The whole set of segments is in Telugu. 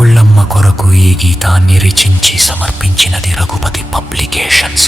ఉళ్ళమ్మ కొరకు ఈ గీతాన్ని రచించి సమర్పించినది రఘుపతి పబ్లికేషన్స్.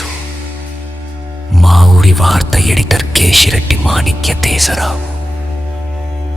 మా ఊరి వార్త ఎడిటర్ కేశిరెడ్డి మాణిక్య తేజరావు.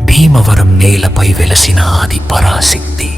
భీమవరం నేలపై వెలసిన ఆది పరాశక్తి,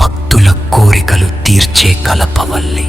భక్తుల కోరికలు తీర్చే కలపవల్లి,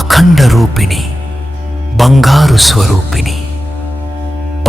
అఖండ రూపిణి, బంగారు స్వరూపిణి,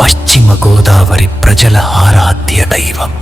పశ్చిమ గోదావరి ప్రజల ఆరాధ్య దైవం,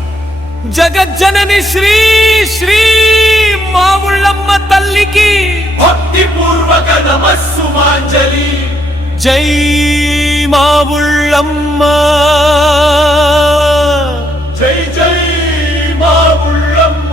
జగజ్జనని శ్రీ శ్రీ మా ఉళ్ళమ్మ తల్లికి భక్తిపూర్వక నమస్సుమాంజలి. జై మా ఉళ్ళమ్మ, జై జై మా ఉళ్ళమ్మ.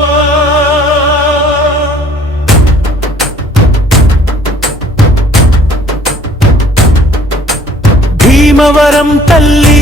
భీమవరం తల్లి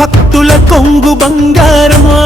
భక్తుల కొంగు బంగారమా,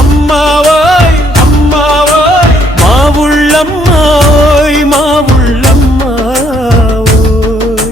అమ్మావోయ్ అమ్మావోయ్ మా ఉళ్ళమ్మ, ఓయ్ మా ఉళ్ళమ్మ, ఓయ్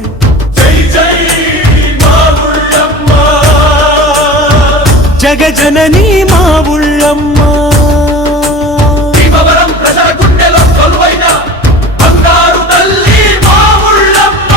జై జై మా ఉళ్ళమ్మ. జగజనని మా ఉళ్ళమ్మ. భీమవరం ప్రజల గుండెలో కొలువైన బంగారు తల్లి మా ఉళ్ళమ్మ.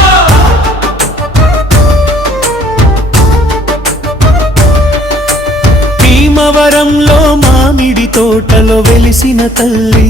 భీమవరంలో మామిడి తోటలో వెలిసిన తల్లి,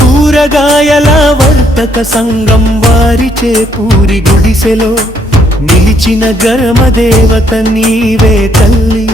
కూరగాయల వర్తక సంఘం వారిచే పూరి గుడిసెలో నిలిచిన గర్మదేవత నీవే తల్లి.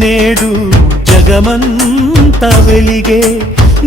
నేడు జగమంతా వెలిగే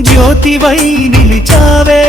జ్యోతివై నిలిచావే,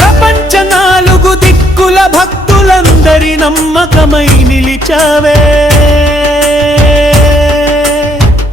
ప్రపంచ నాలుగు దిక్కుల భక్తులందరి నమ్మకమై నిలిచావే.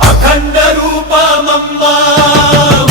అఖండ రూపమమ్మ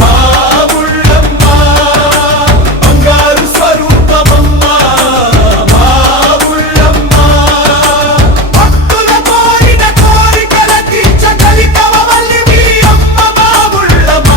మా ఉళ్ళమ్మ, బంగారు స్వరూపమమ్మ మా ఉళ్ళమ్మ. భక్తుల కోరిన కోరికల తీర్చగలిగవల్లివి అమ్మ మా ఉళ్ళమ్మ.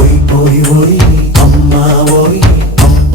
ఓయ్ ఓయ్ ఓయ్ అమ్మా ఓయ్,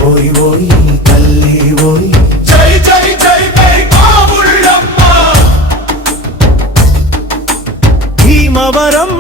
ఓయ్ ఓయ్ తల్లి ఓయ్. జై జై జై జై మా ఉళ్ళమ్మ. భీమవరం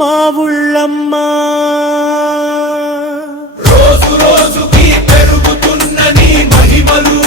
మా ఉళ్ళమ్మ. రోజు రోజుకి పెరుగుతున్న నీ మహిమలు,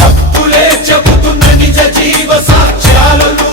భక్తులే చెబుతున్న నిజ జీవ సాక్ష్యాలను.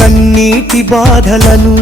కన్నీటి బాధలను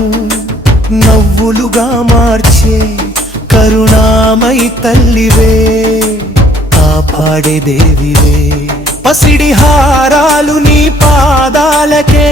నవ్వులుగా మార్చే కరుణామయి తల్లివే, కాపాడే దేవివే. పసిడి హారాలు నీ పాదాలకే,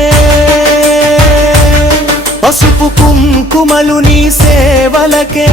పసుపు కుంకుమలు నీ సేవలకే,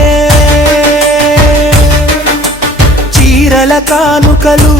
చీరల కానుకలు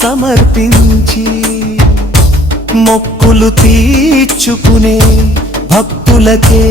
సమర్పించి మొక్కులు తీర్చుకునే భక్తులకే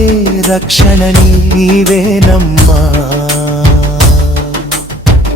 రక్షణ నీవేనమ్మా.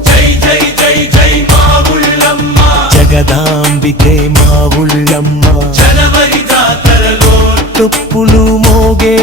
జై జై జై జై మా ఉళ్ళమ్మ. జగదాంబికే మా ఉళ్ళమ్మ. జనవరి జాతరలో తుప్పులు మోగే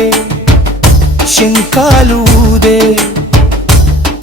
శంఖాలు ఊదే,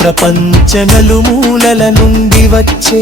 ప్రపంచ నలుమూలల నుండి వచ్చే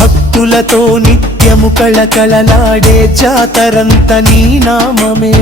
భక్తులతో నిత్యము కళకళలాడే జాతరంత నీ నామమే.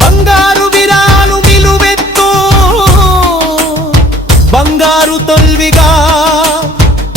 బంగారు విరాలు నిలువెత్తు బంగారు తొల్విగా,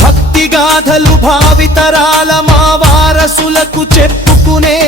భక్తి గాథలు భావితరాల మా వారసులకు చెప్పుకునే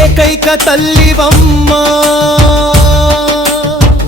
ఏకైక తల్లివమ్మా.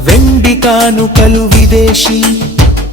వెండి కానుకలు విదేశీ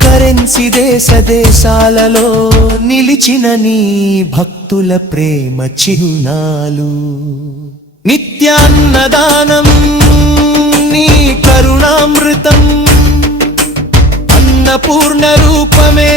కరెన్సీ దేశ దేశాలలో నిలిచిన నీ భక్తుల ప్రేమ చిహ్నాలు. నిత్యాన్నదానం నీ కరుణామృతం, అన్నపూర్ణ రూపమే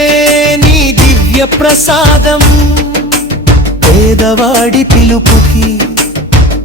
నీ దివ్య ప్రసాదం. పేదవాడి పిలుపుకి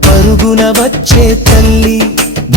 పరుగున వచ్చే తల్లి,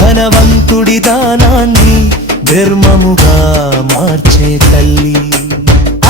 ధనవంతుడి దానాన్ని ధర్మముగా మార్చే తల్లి.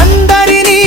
అందరినీ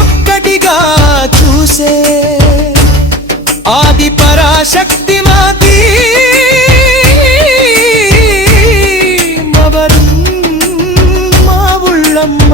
ఒక్కటిగా చూసే ఆది పరాశక్తి మాది మవరం మా ఉళ్ళమ్మ.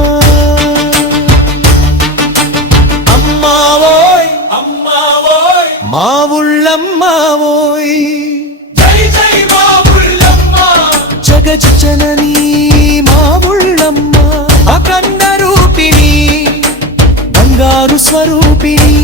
మా ఊళ్ళమ్మ ఓయ్ జై జై మా ఊళ్ళమ్మ జగజ్జనని మా ఊళ్ళమ్మ అఖండ రూపిణి బంగారు స్వరూపిణి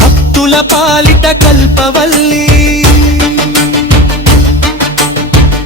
భక్తుల పాలిట కల్పవల్లి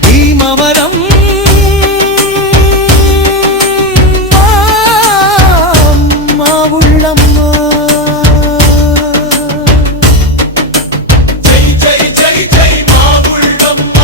భీమవరం మా ఊళ్ళమ్మ జై జై జై జై మా ఊళ్ళమ్మ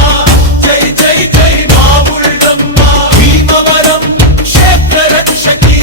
జై జై జై మా ఊళ్ళమ్మ భీమవరం క్షేత్ర రక్షకి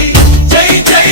జై జై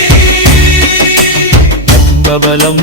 బబలం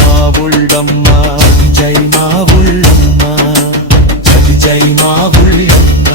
మా ఊళ్ళమ్మ జై మా ఊళ్ళమ్మ జై జై మా ఊళ్ళమ్మ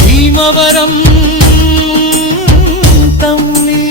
భీమవరం తల్లి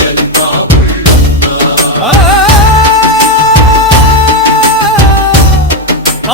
జై మా ఊళ్ళమ్మ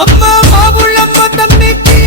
అమ్మ మా ఊళ్ళమ్మ తల్లికి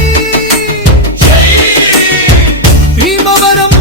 జై భీమవరం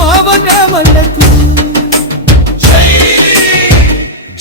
మా వనమలకు జై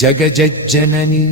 జగజ్జనని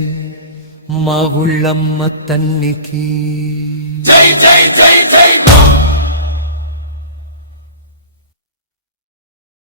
మా ఊళ్ళమ్మ తల్లికి జై జై జై జై మా